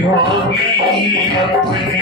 होगी अपनी।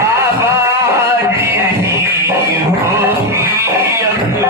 आवाज यही होगी अपनी,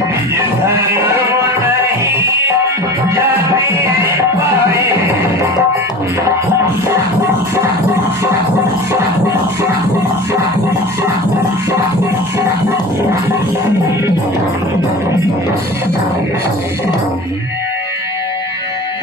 निज धर्म नहीं जाने पाए।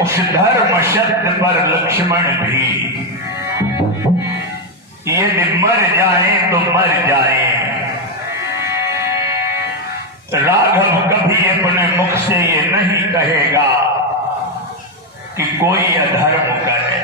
उस धर्म शब्द पर लक्ष्मण भी यदि मर जाए तो मर जाए, राघव कभी अपने मुख से ये नहीं कहेगा कि कोई अधर्म करे।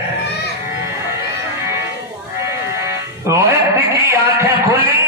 वैद्य की आंखें खुली,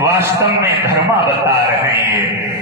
वास्तव में धर्मा बता रहे हैं।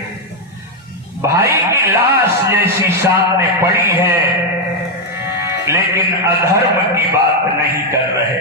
भाई की लाश जैसी सामने पड़ी है, लेकिन अधर्म की बात नहीं कर रहे।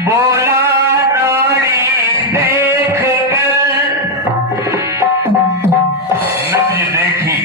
बोला नाड़ी देख कर, नब्ज देखी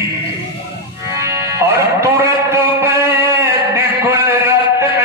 और तुरंत वैद्य कुल रत्न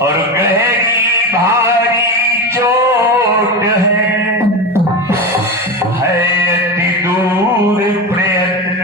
और गहरी भारी चोट है अति दूर प्रयत्न।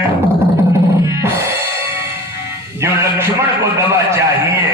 जो लक्ष्मण को दवा चाहिए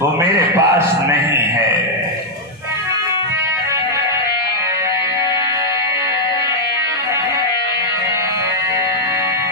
वो मेरे पास नहीं है।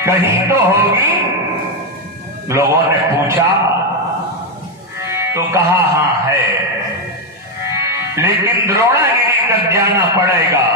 कहीं तो होगी, लोगों ने पूछा तो कहा हाँ है, लेकिन द्रोणागिरी तक जाना पड़ेगा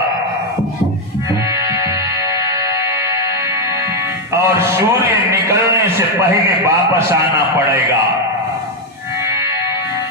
और सूर्य निकलने से पहले वापस आना पड़ेगा।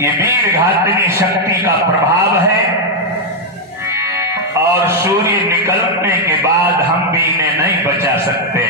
ये वीर घातनी शक्ति का प्रभाव है और सूर्य निकलने के बाद हम भी इन्हें नहीं बचा सकते।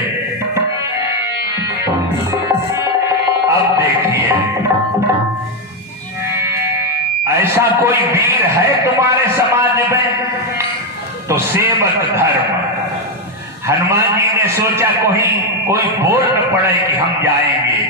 अब देखिए, ऐसा कोई वीर है तुम्हारे समाज में तो सेवक धर्म। हनुमान जी ने सोचा कोई बोल न पड़े कि हम जाएंगे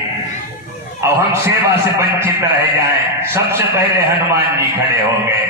और हम सेवा से वंचित रह जाएं। सबसे पहले हनुमान जी खड़े हो गए।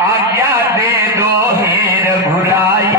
आज्ञा दे दो हे रघुराई,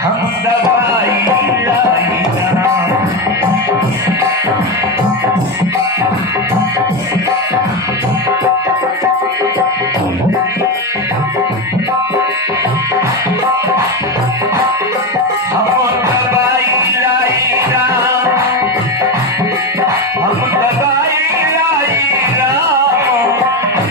हम दवाई लाई राम।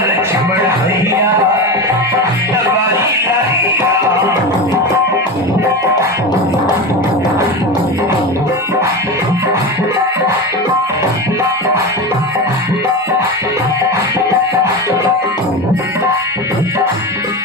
लक्ष्मण भैया दवाई लाई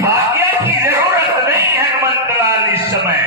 आज्ञा की जरूरत नहीं हनुमंत लाल, इस समय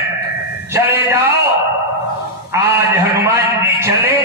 चले जाओ। आज हनुमान जी चले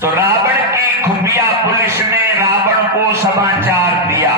तो रावण की खुफिया पुलिस ने रावण को समाचार दिया।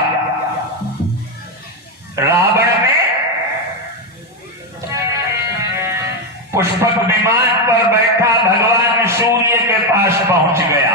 रावण ने पुष्पक विमान पर बैठा भगवान सूर्य के पास पहुंच गया।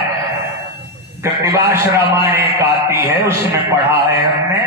कृतिवास रामायण एक आती है, उसमें पढ़ा है हमने।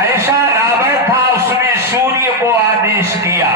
ऐसा रावण था, उसने सूर्य को आदेश दिया,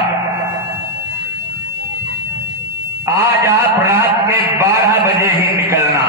आज आप रात के 12 बजे ही निकलना।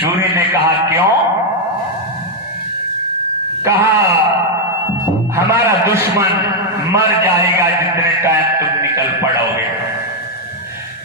सूर्य ने कहा क्यों? कहा हमारा दुश्मन मर जाएगा जितने टाइम तुम निकल पड़ोगे।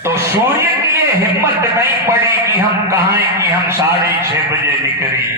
तो सूर्य की ये हिम्मत नहीं पड़ी कि हम कहें कि हम 6:30 बजे निकली।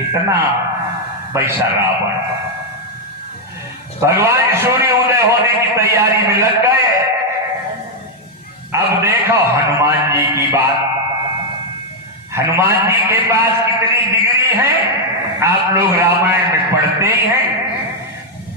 इतना वैसा रावण। भगवान सूर्य उदय होने की तैयारी में लग गए। अब देखो हनुमान जी की बात। हनुमान जी के पास कितनी डिग्री है आप लोग रामायण में पढ़ते ही हैं।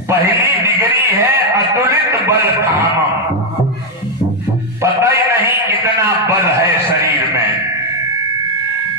पहली डिग्री है अतुलित बल धामम, पता ही नहीं कितना बल है शरीर में।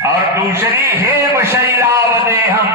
और दूसरी हेम शैलावदेहम,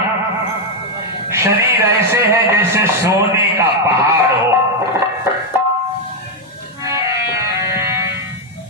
शरीर ऐसे है जैसे सोने का पहाड़ हो।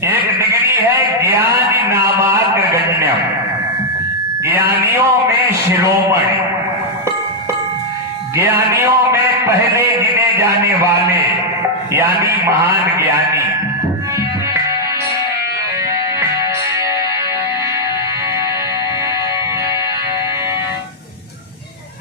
एक डिग्री है ज्ञानी नामाग्रगण्यम, ज्ञानियों में शिरोमणि, ज्ञानियों में पहले गिने जाने वाले यानी महान ज्ञानी।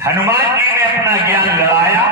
हनुमान जी ने अपना ज्ञान लड़ाया।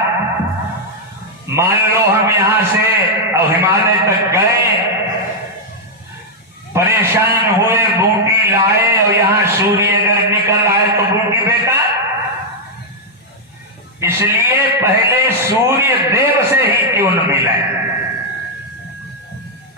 मान लो हम यहां से और हिमालय तक गए, परेशान हुए, बूटी लाए और यहां सूर्य अगर निकल आए तो बूटी बेकार। इसलिए पहले सूर्य देव से ही क्यों न मिले।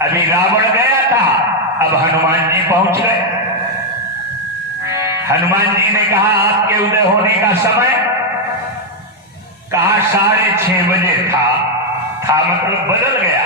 अभी रावण गया था, अब हनुमान जी पहुंच गए। हनुमान जी ने कहा आपके उदय होने का समय, कहा 6:30 बजे था मतलब बदल गया।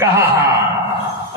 कहा हाँ,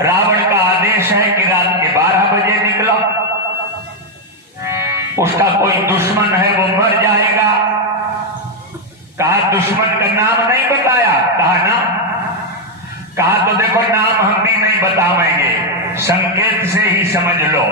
रावण का आदेश है कि रात के 12 बजे निकलो, उसका कोई दुश्मन है वो मर जाएगा। कहा दुश्मन का नाम नहीं बताया। कहा ना, कहा तो देखो नाम हम भी नहीं बतावेंगे, संकेत से ही समझ लो।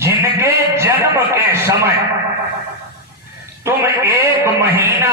जिनके जन्म के समय तुम 1 महीना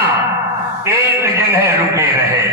एक जगह रुके रहे,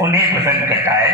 उन्हीं पतंग कटाए।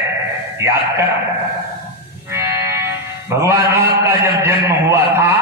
याद करा, भगवान राम का जब जन्म हुआ था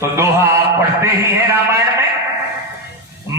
तो दोहा आप पढ़ते ही हैं रामायण में,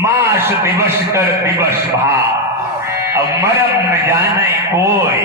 मास दिवस कर दिवस भा, अब मरम न जाने कोई,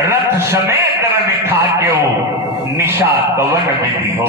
रथ समेत रविठा क्यों निशा कवन विधि हो।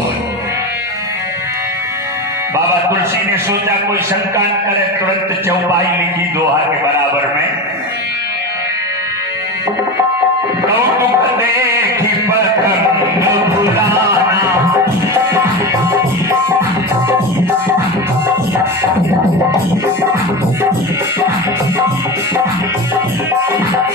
बाबा तुलसी ने सोचा कोई शंका न करे, तुरंत चौपाई लिखी दोहा के बराबर में। कौतुक देखी पतंग फुलाना,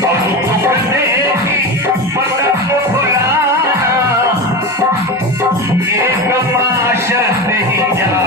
कौतुक देखी पतंग फुलाना, एक माश नहीं जाना।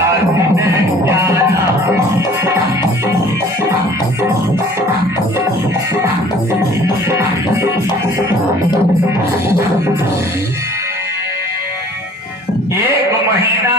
एक महीना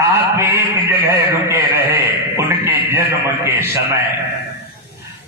आप एक जगह रुके रहे उनके जन्म के समय।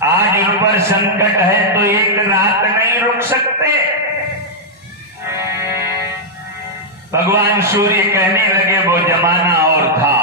आज उन पर संकट है तो एक रात नहीं रुक सकते। भगवान सूर्य कहने लगे वो जमाना और था,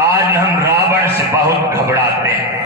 आज हम रावण से बहुत घबराते हैं।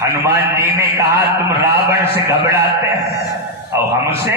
हनुमान जी ने कहा तुम रावण से घबराते हैं और हमसे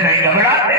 नहीं घबराते।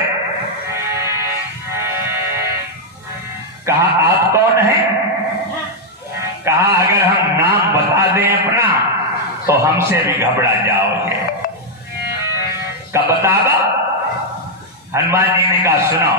कहा आप कौन हैं? कहा अगर हम नाम बता दें अपना तो हमसे भी घबरा जाओगे। कब बतावा? हनुमान जी ने कहा सुनो,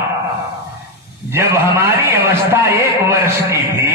जब हमारी अवस्था 1 वर्ष की थी,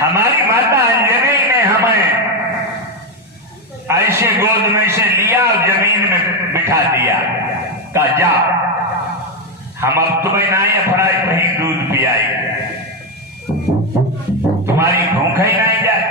हमारी माता अंजनी ने हमें ऐसे गोद में से लिया और जमीन में बिठा दिया। कहा जा, हम अब तुम्हें नाई फराई कहीं दूध पियाई, तुम्हारी भूख ही नहीं जाए।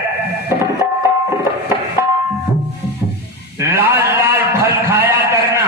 लाल लाल फल खाया करना,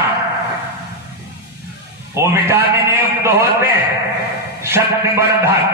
वो विटामिन युक्त होते, शक्तिवर्धक।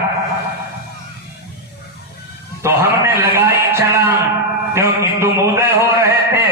तो हमने लगाई छलांग, क्योंकि तुम उदय हो रहे थे,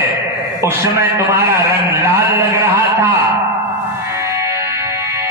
उस समय तुम्हारा रंग लाल लग रहा था।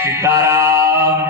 सीताराम।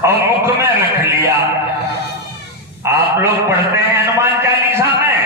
और मुख में रख लिया। आप लोग पढ़ते हैं हनुमान चालीसा में,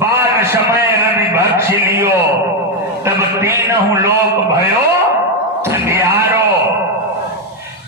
बाल समय रवि भक्ष लियो, तब तीनों लोक भयो अंधियारो।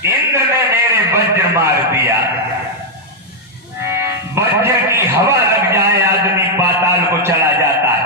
इंद्र ने मेरे वज्र मार दिया। वज्र की हवा लग जाए आदमी पाताल को चला जाता है,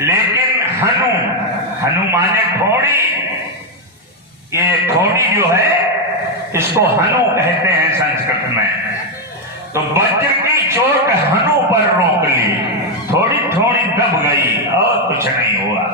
लेकिन हनु माने ठोड़ी, ये ठोड़ी जो है इसको हनु कहते हैं संस्कृत में। तो वज्र की चोट हनु पर रोक ली, थोड़ी थोड़ी दब गई और कुछ नहीं हुआ।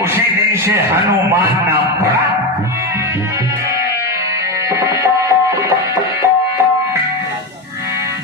उसी दिन से हनुमान नाम पड़ा।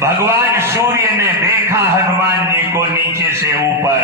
भगवान सूर्य ने देखा हनुमान जी को नीचे से ऊपर,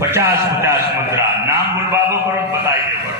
50-50 मुद्रा। नाम बुलबाबो करो, बताइए करो।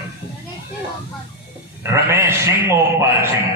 रमेश सिंह, ओमपाल सिंह,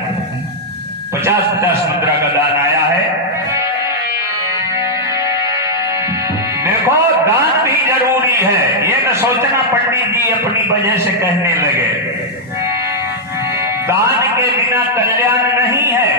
50-50 मुद्रा का दान आया है। देखो, दान भी जरूरी है, ये न सोचना पंडित जी अपनी वजह से कहने लगे। दान के बिना कल्याण नहीं है।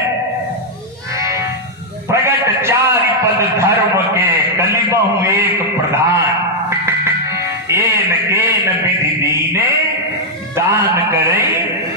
प्रगट 4 पद धर्म के, कलिबहु एक प्रधान। एन केन विधि दीने, दान करे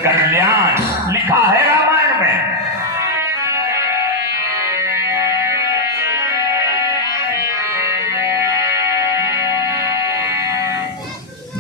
कल्याण, लिखा है रामायण में।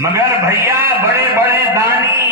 मगर भैया बड़े बड़े दानी,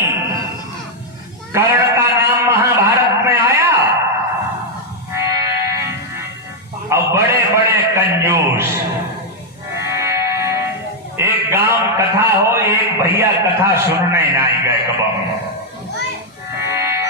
कर्ण का नाम महाभारत में आया, और बड़े बड़े कंजूस। एक गांव कथा हो, एक भैया कथा सुनने नहीं गए कबाऊ,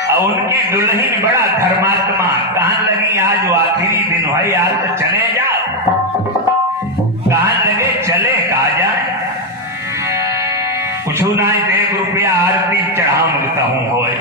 और उनकी दुल्हन बड़ा धर्मात्मा, कहने लगी आज वो आखिरी दिन भाई, आज तो चले जाओ। कहने लगे चले, कहा जाए, कुछ नहीं, 1 रुपया आरती चढ़ाऊंगा हूं होए।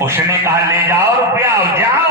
उसने कहा ले जाओ रुपया, जाओ।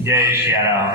जय श्री राम।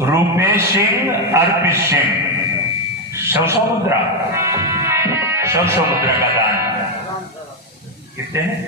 रूपेश सिंह, अर्पित सिंह, 100 मुद्रा, 100 मुद्रा का दान। कितने हैं?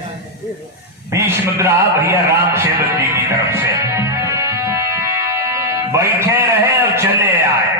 20 मुद्रा भैया राम सेवक जी की तरफ से। बैठे रहे और चले आए।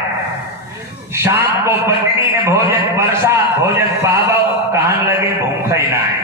शाम को पत्नी ने भोजन परसा, भोजन पावो, कहने लगे भूख ही ना है।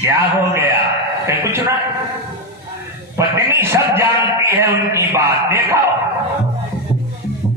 क्या हो गया? कहीं कुछ ना। पत्नी सब जानती है उनकी बात, देखो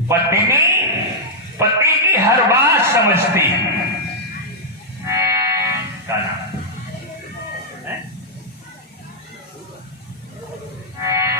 पत्नी पति की हर बात समझती है।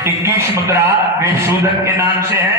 21 मुद्रा वेशूदन के नाम से है,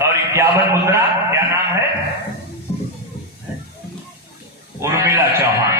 और 51 मुद्रा क्या नाम है? उर्मिला चौहान,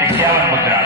51 मुद्रा।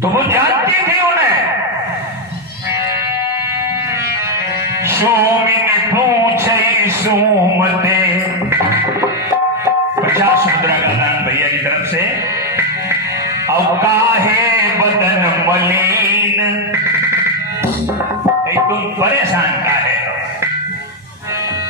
तो वो जानती थी उन्हें। सोमिन पूछे सुमते, 50 मुद्रा का दान भैया की तरफ से। अब काहे बदन मलिन, तुम परेशान का है?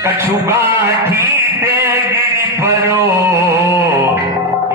कछु गांठी दे गिरी परो,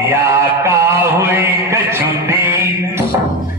या का हुई कछु दीन।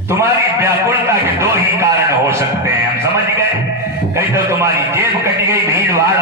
तुम्हारी व्याकुलता के 2 ही कारण हो सकते हैं, हम समझ गए। कहीं तो तुम्हारी जेब कटी गई भीड़ भाड़,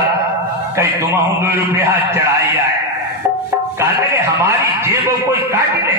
कहीं तुम 2 रुपया चढ़ाई आए। कहते कि हमारी जेब कोई काट ले,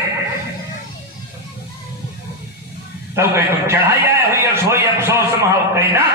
तब कहीं तुम चढ़ाई आए हुई और सोई अफसोस में हो। कहीं ना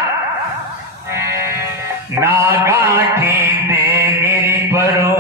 गांठी दे गिरी परो,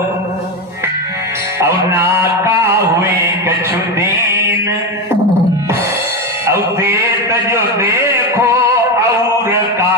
और ना का हुई कछु दीन, और देत जो देखो और का,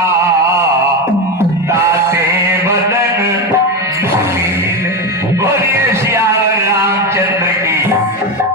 ताते बदन मलिन। बोलिए सियावर रामचंद्र की।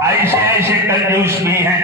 ऐसे ऐसे कंजूस भी हैं।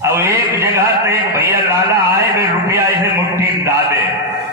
अब एक जगह पे एक भैया लाला आए, वे रुपया ऐसे मुट्ठी में डाले,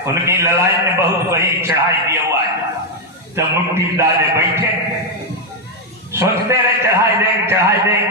उनकी लड़ाई में बहुत वही चढ़ाई दिया हुआ है, तब मुट्ठी में डाले बैठे। सोचते रहे चढ़ाई देंगे।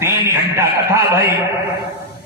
3 घंटा कथा भाई,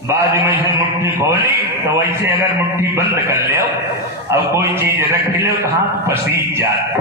बाद में से मुट्ठी खोली तो वैसे अगर मुट्ठी बंद कर ले और कोई चीज रख ले तो हाथ पसीज जाता,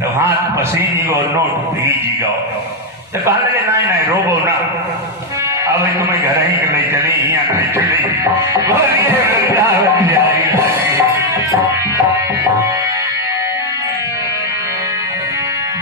तो हाथ पसीज गो, नोट भीज गो। तो कहा लगे नहीं रोबो ना, अब तुम्हें घर ही के नहीं चली यहाँ नहीं चली।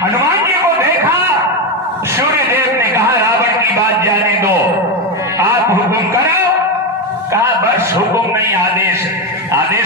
हनुमान जी को देखा, सूर्य देव ने कहा रावण की बात जाने दो, आप हुक्म करो। कहा बस हुक्म नहीं, आदेश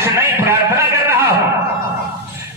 नहीं, प्रार्थना कर रहा हूं।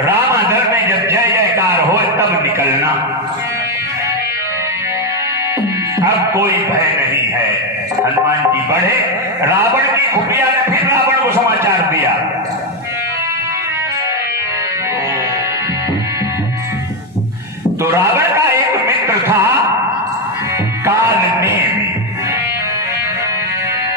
रामाधर में जब जय जयकार हो तब निकलना, अब कोई भय नहीं है। हनुमान जी बढ़े, रावण की खुफिया ने फिर रावण को समाचार दिया। तो रावण का एक मित्र था कालनेमी।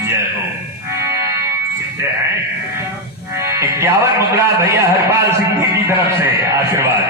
जय हो। कितने हैं? 51 मुद्रा भैया हरपाल सिंह जी की तरफ से आशीर्वाद।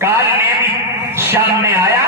कालनेमी सामने आया।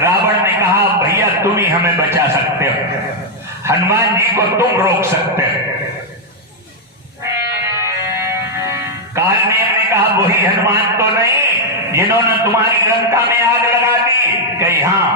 रावण ने कहा भैया तुम ही हमें बचा सकते हो, हनुमान जी को तुम रोक सकते हो। कालनेमी ने कहा वही हनुमान तो नहीं जिन्होंने तुम्हारी लंका में आग लगा दी? कही हाँ।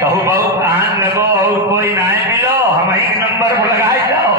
कहू बहु कान लगो और कोई ना मिलो, हम ही नंबर पर लगाए जाओ।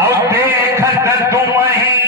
और देखत तुम वहीं,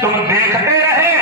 तुम देखते रहे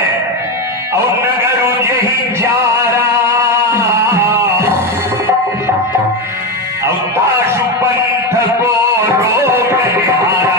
और नगर यही जा रहा, और पाशु पंथ को रोक निहारा।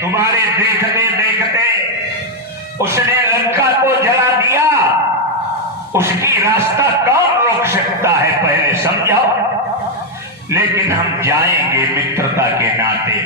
तुम्हारे देखते देखते उसने लंका को जला दिया, उसकी रास्ता कौन रोक सकता है पहले समझाओ। लेकिन हम जाएंगे मित्रता के नाते।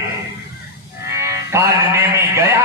कालनेमी गया,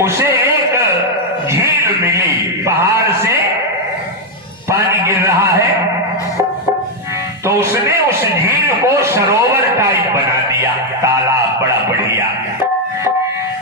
उसे एक झील मिली, पहाड़ से पानी गिर रहा है, तो उसने उस झील को सरोवर टाइप बना दिया, तालाब बड़ा बढ़िया,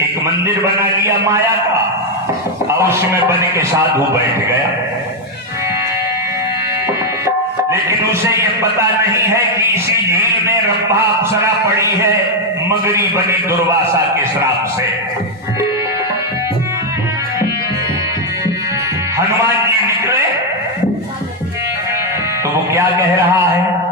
एक मंदिर बना लिया माया का, और उसमें बन के साधु बैठ गया। लेकिन उसे यह पता नहीं है कि इसी झील में रंभा अप्सरा पड़ी है, मगरी बनी दुर्वासा के श्राप से। हनुमान जी निकले तो वो क्या कह रहा है?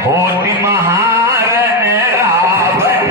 होति महारन रावण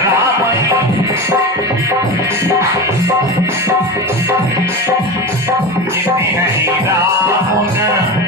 राम, जिति नहीं राम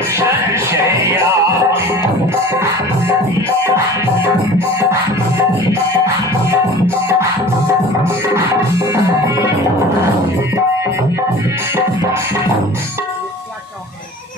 संशया।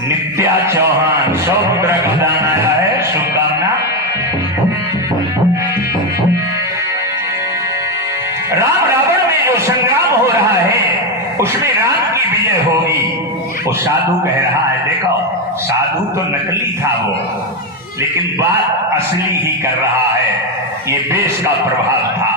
नित्या चौहान सौद्र का दान आया है, शुभकामना। राम रावण में जो संग्राम हो रहा है उसमें राम की विजय होगी। वो साधु कह रहा है, देखो साधु तो नकली था वो, लेकिन बात असली ही कर रहा है, ये देश का प्रभाव था।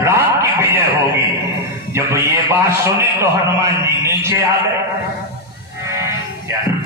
राम की विजय होगी। जब ये बात सुनी तो हनुमान जी नीचे आ गए। क्या नाम?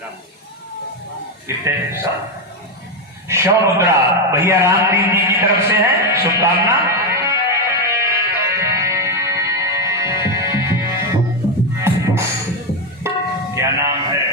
राम कितने? 100 मुद्रा भैया रामदीन जी की तरफ से है, शुभकामना। क्या नाम है?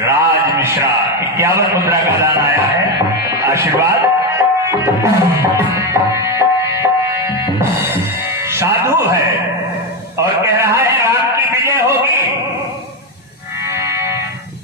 राज मिश्रा 51 मुद्रा का दान आया है, आशीर्वाद। साधु है और कह रहा है राम की विजय होगी।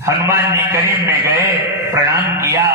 हनुमान जी करीब में गए, प्रणाम किया,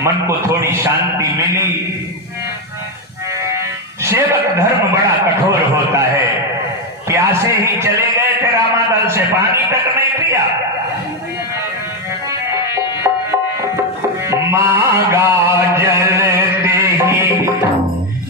मन को थोड़ी शांति मिली। सेवक धर्म बड़ा कठोर होता है, प्यार यहां से ही चले गए थे रामादल से, पानी तक नहीं पिया। मांगा जल देहि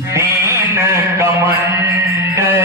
दीन कमंडल,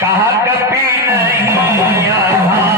कहा कपि नहीं यहाँ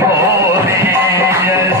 भोरे जल।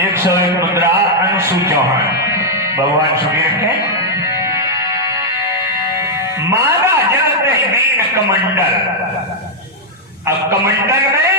एक 101 मुद्रा अंशु चौहान, भगवान सुखी रखे। मांगा जल दही दीन कमंडल। अब कमंडल में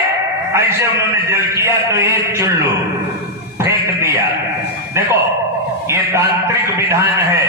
ऐसे उन्होंने जल किया तो एक चुल्लू फेंक दिया। देखो ये तांत्रिक विधान है,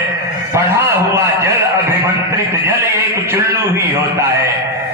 पढ़ा हुआ जल अभिमंत्रित जल एक चुल्लू ही होता है,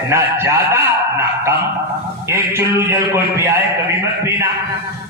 ना ज्यादा ना कम। एक चुल्लू जल कोई पियाए कभी मत पीना।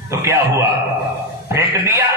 तो क्या हुआ, फेंक दिया।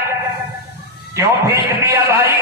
क्यों फेंक दिया भाई?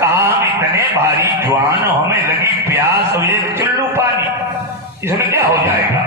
काम इतने भारी ज्वान, हमें लगी प्यास, हो एक चुल्लू पानी, इसमें क्या हो जाएगा?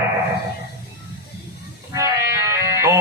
तो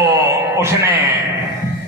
उसने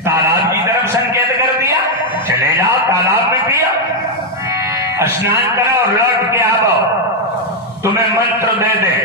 तालाब की तरफ संकेत कर दिया, चले जाओ तालाब में पियो, स्नान करो और लौट के आओ, तुम्हें मंत्र दे दे।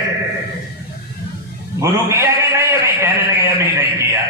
गुरु किया कि नहीं? अभी कहने लगे अभी नहीं किया।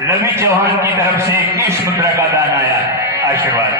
लवी चौहान की तरफ से 21 मुद्रा का दान आया, आशीर्वाद।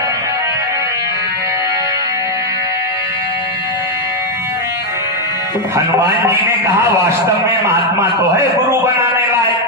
हनुमान जी ने कहा वास्तव में महात्मा तो है गुरु बनाने लायक,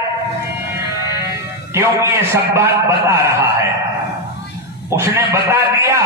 क्योंकि ये सब बात बता रहा है। उसने बता दिया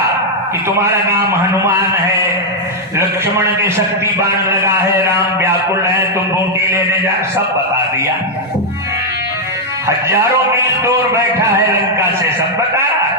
कि तुम्हारा नाम हनुमान है, लक्ष्मण के शक्ति बाण लगा है, राम व्याकुल है, तुम बूटी लेने जा, सब बता दिया। हजारों मील दूर बैठा है लंका से, सब बता रहा है।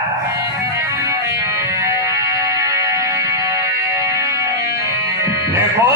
देखो,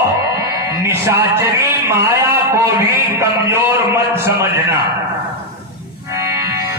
निशाचरी माया को भी कमजोर मत समझना।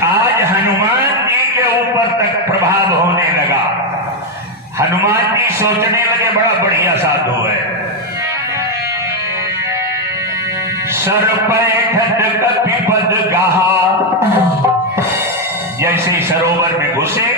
आज हनुमान जी के ऊपर तक प्रभाव होने लगा। हनुमान जी सोचने लगे बड़ा बढ़िया साधु है। सर पैठत कपिपद गाहा, जैसे ही सरोवर में घुसे,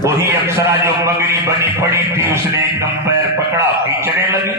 वही अप्सरा जो मगरी बनी पड़ी थी उसने एकदम पैर पकड़ा, खींचने लगी।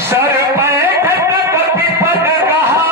सर पैठत कपिपद गाहा,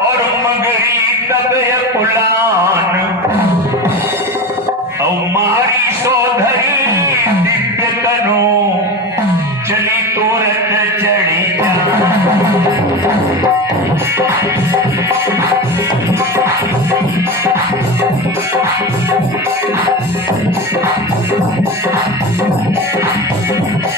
और मगरी तब कुलान, और मारी सोधरी दिव्य तनु, चली तुरंत चढ़ी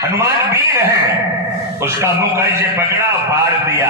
हनुमान वीर है, उसका मुख ऐसे पकड़ा, फाड़ दिया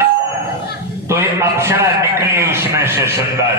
तो ये अप्सरा निकली उसमें से सुंदर।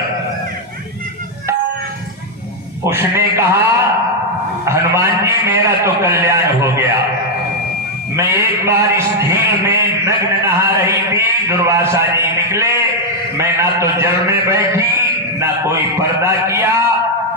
उसने कहा हनुमान जी मेरा तो कल्याण हो गया। मैं एक बार इस झील में नग्न नहा रही थी, दुर्वासा जी निकले, मैं ना तो जल में बैठी ना कोई पर्दा किया,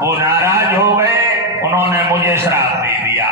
वो नाराज हो गए, उन्होंने मुझे श्राप दे दिया।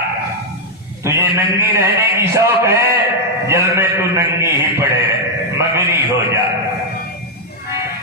तुझे नंगी रहने की शौक है, जल में तू नंगी ही पड़े रहे, मगरी हो जा।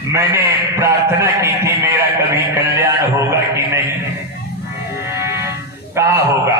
मैंने प्रार्थना की थी मेरा कभी कल्याण होगा कि नहीं। कहा होगा,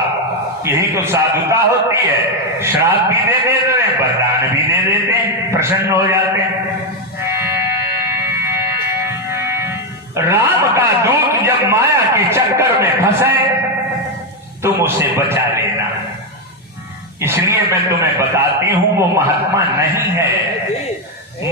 यही तो साधुता होती है, श्राप भी दे देते हैं, वरदान भी दे देते हैं, प्रसन्न हो जाते हैं। राम का दूत जब माया के चक्कर में फंसे तुम उसे बचा लेना। इसलिए मैं तुम्हें बताती हूं वो महात्मा नहीं है।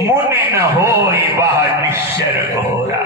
मुनि न होई वह निश्चर घोरा,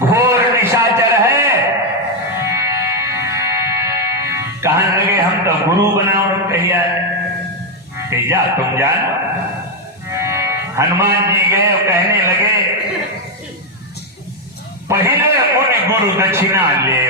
घोर निशाचर है। कहने लगे हम तो गुरु बनाओ कहिया कि जा तुम जानो। हनुमान जी गए और कहने लगे पहले मुनि गुरु दक्षिणा ले,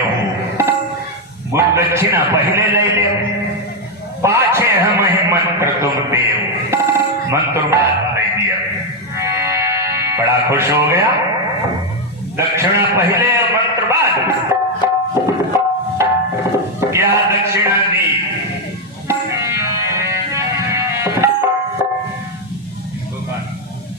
गुरु दक्षिणा पहले ले पाछे हम ही मंत्र तुम देव। मंत्र दे दिया, बड़ा खुश हो गया। दक्षिणा पहले मंत्र बाद। क्या दक्षिणा दी?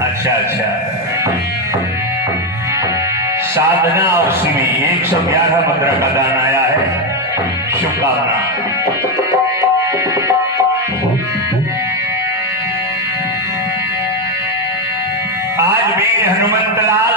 अच्छा, साधना और सिवी 111 मुद्रा का दान आया है। शुभकामना। आज भी हनुमंतलाल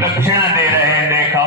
दक्षिणा दे रहे हैं, देखो।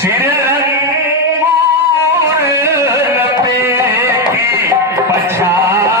सिर अंगूर लपेटी पछाड़ा,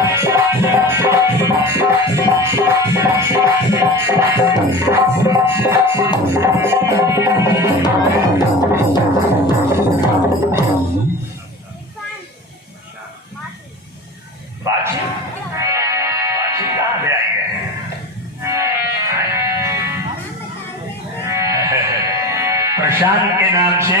प्रशांत के नाम से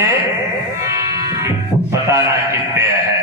पता ना कितने है।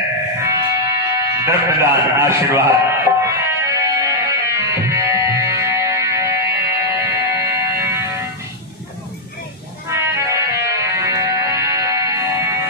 द्रव्यदान आशीर्वाद।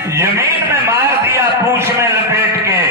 जमीन में मार दिया पूंछ में लपेट के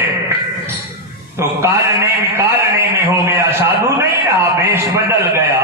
तो कालनेमी हो गया। साधु नहीं रहा, वेश बदल गया।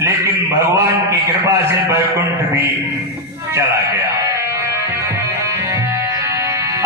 लेकिन भगवान की कृपा से वैकुंठ भी चला गया।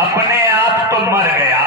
अपने आप तो मर गया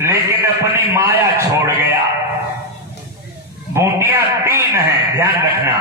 लेकिन अपनी माया छोड़ गया। बूटियां 3 हैं, ध्यान रखना।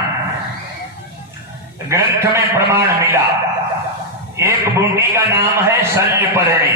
ग्रंथ में प्रमाण मिला। एक बूटी का नाम है शल्यपर्णी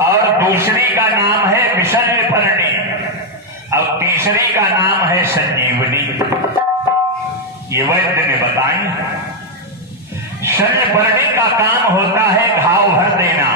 और दूसरी का नाम है विशल्यपर्णी और तीसरी का नाम है संजीवनी। ये वैद्य ने बताई। शल्यपर्णी का काम होता है घाव भर देना,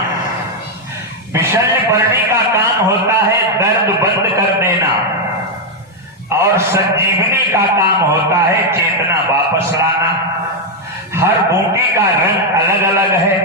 विशल्यपर्णी का काम होता है दर्द बंद कर देना और संजीवनी का काम होता है चेतना वापस लाना। हर बूटी का रंग अलग अलग है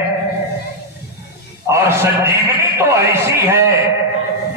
और संजीवनी तो ऐसी है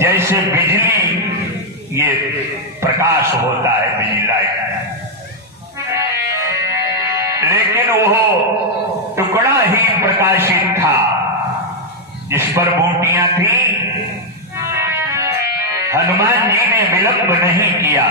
जैसे बिजली, ये प्रकाश होता है, बिजली लाइट। लेकिन वो टुकड़ा ही प्रकाशित था जिस पर बूटियां थी। हनुमान जी ने विलंब नहीं किया,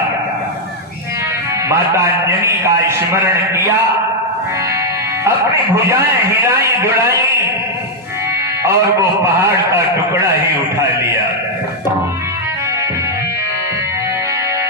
माता अंजनी का स्मरण किया, अपनी भुजाएं हिलाई डुलाई और वो पहाड़ का टुकड़ा ही उठा लिया।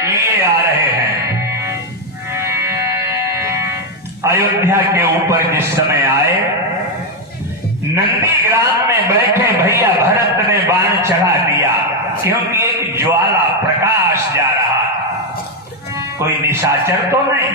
लिए आ रहे हैं अयोध्या के ऊपर। जिस समय आए, नंदीग्राम में बैठे भैया भरत ने बाण चढ़ा दिया क्योंकि एक ज्वाला प्रकाश जा रहा, कोई निशाचर तो नहीं।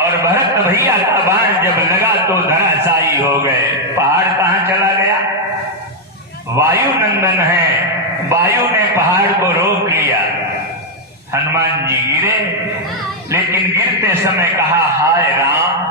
और भरत भैया का बाण जब लगा तो धराशायी हो गए। पहाड़ कहां चला गया? वायु नंदन है, वायु ने पहाड़ को रोक लिया। हनुमान जी गिरे, लेकिन गिरते समय कहा हाय राम,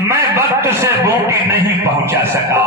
मैं वक्त से बूटी नहीं पहुंचा सका,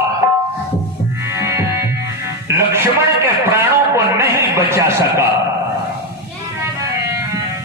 लक्ष्मण के प्राणों को नहीं बचा सका।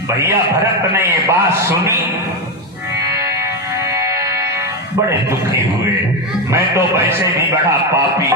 भैया भरत ने ये बात सुनी, बड़े दुखी हुए। मैं तो वैसे भी बड़ा पापी,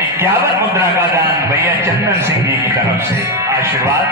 51 मुद्रा का दान भैया चंदन सिंह जी की तरफ से आशीर्वाद।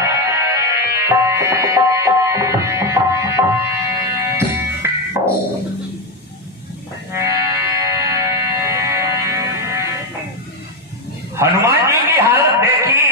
हनुमान जी की हालत देखी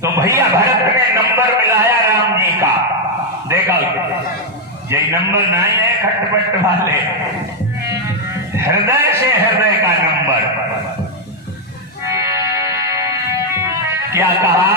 तो भैया भरत ने नंबर मिलाया राम जी का, देखा यही नंबर नहीं है खटपट वाले, हृदय से हृदय का नंबर। क्या कहा?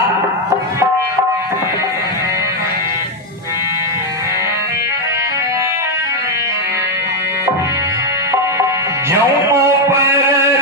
जौमो पर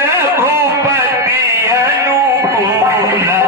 रघुपति अनुकूला,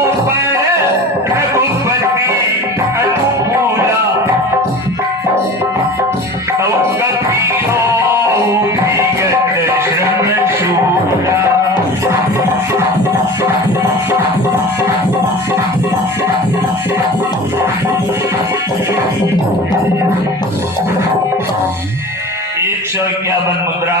मुद्रा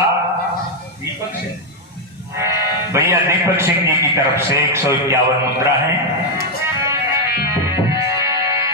दीपक सिंह भैया, दीपक सिंह जी की तरफ से 151 मुद्रा है।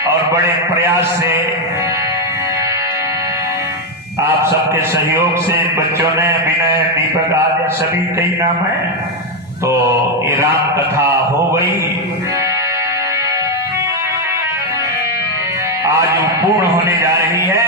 और बड़े प्रयास से आप सबके सहयोग से बच्चों ने, विनय, दीपक आदि सभी कई नाम है, तो ये राम कथा हो गई। आज पूर्ण होने जा रही है।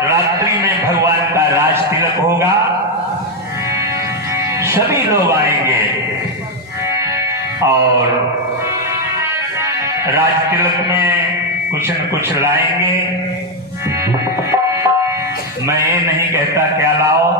रात्रि में भगवान का राज तिलक होगा, सभी लोग आएंगे और राज तिलक में कुछ न कुछ लाएंगे। मैं ये नहीं कहता क्या लाओ,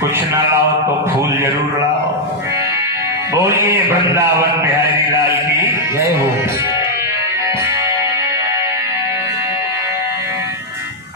कुछ ना लाओ तो फूल जरूर लाओ। बोलिए वृंदावन बिहारी लाल की जय हो।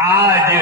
आज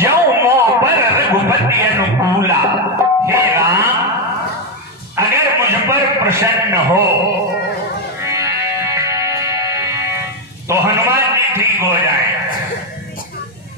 जौ मोह पर रघुपति अनुकूला, हे राम अगर मुझ पर प्रसन्न हो तो हनुमान जी ठीक हो जाए।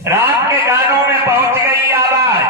राम के कानों में पहुंच गई आवाज,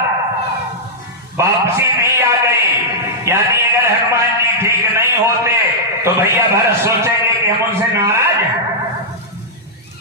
वापसी भी आ गई। यानी अगर हनुमान जी ठीक नहीं होते तो भैया भरत सोचेंगे कि हम उनसे नाराज हैं।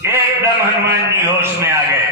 एकदम हनुमान जी होश में आ गए।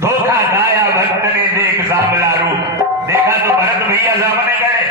धोखा खाया भक्त ने देख सांवला रूप, देखा तो भरत भैया सामने गए।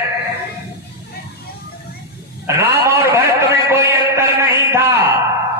राम और भरत में कोई अंतर नहीं था,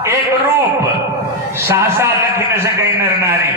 एक रूप, सहसा लखी न सके नर नारी।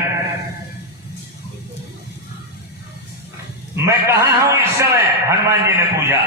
मैं कहां हूं इस समय? हनुमान जी ने पूछा।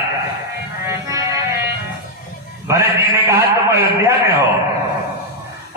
भरत जी ने कहा तुम अयोध्या में हो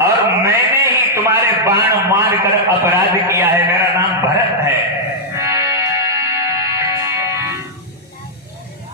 और मैंने ही तुम्हारे बाण मार कर अपराध किया है, मेरा नाम भरत है।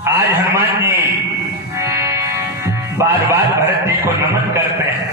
आज हनुमान जी बार बार भरत जी को नमन करते हैं।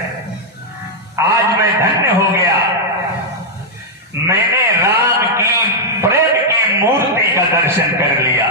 आज मैं धन्य हो गया, मैंने राम की प्रेम की मूर्ति का दर्शन कर लिया।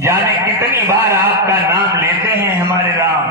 जाने कितनी बार आपका नाम लेते हैं हमारे राम।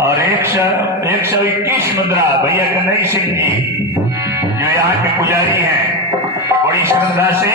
और 121 मुद्रा भैया कन्हैया सिंह जी जो यहाँ के पुजारी हैं, बड़ी श्रद्धा से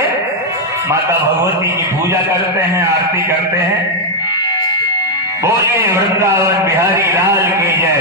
माता भगवती की पूजा करते हैं, आरती करते हैं। बोलिए वृंदावन बिहारी लाल की जय।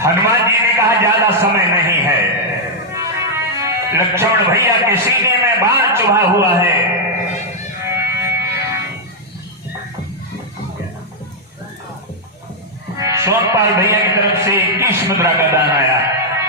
हनुमान जी ने कहा ज्यादा समय नहीं है, लक्ष्मण भैया के सीने में बाण चुभा हुआ है। सोनपाल भैया की तरफ से 21 मुद्रा का दान आया,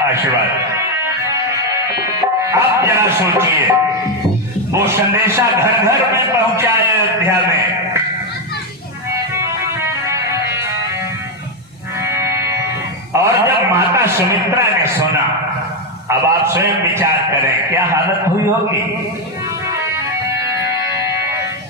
आशीर्वाद। आप जरा सोचिए, वो संदेशा घर घर में पहुंचा अयोध्या में। और जब माता सुमित्रा ने सुना, अब आप स्वयं विचार करें क्या हालत हुई होगी।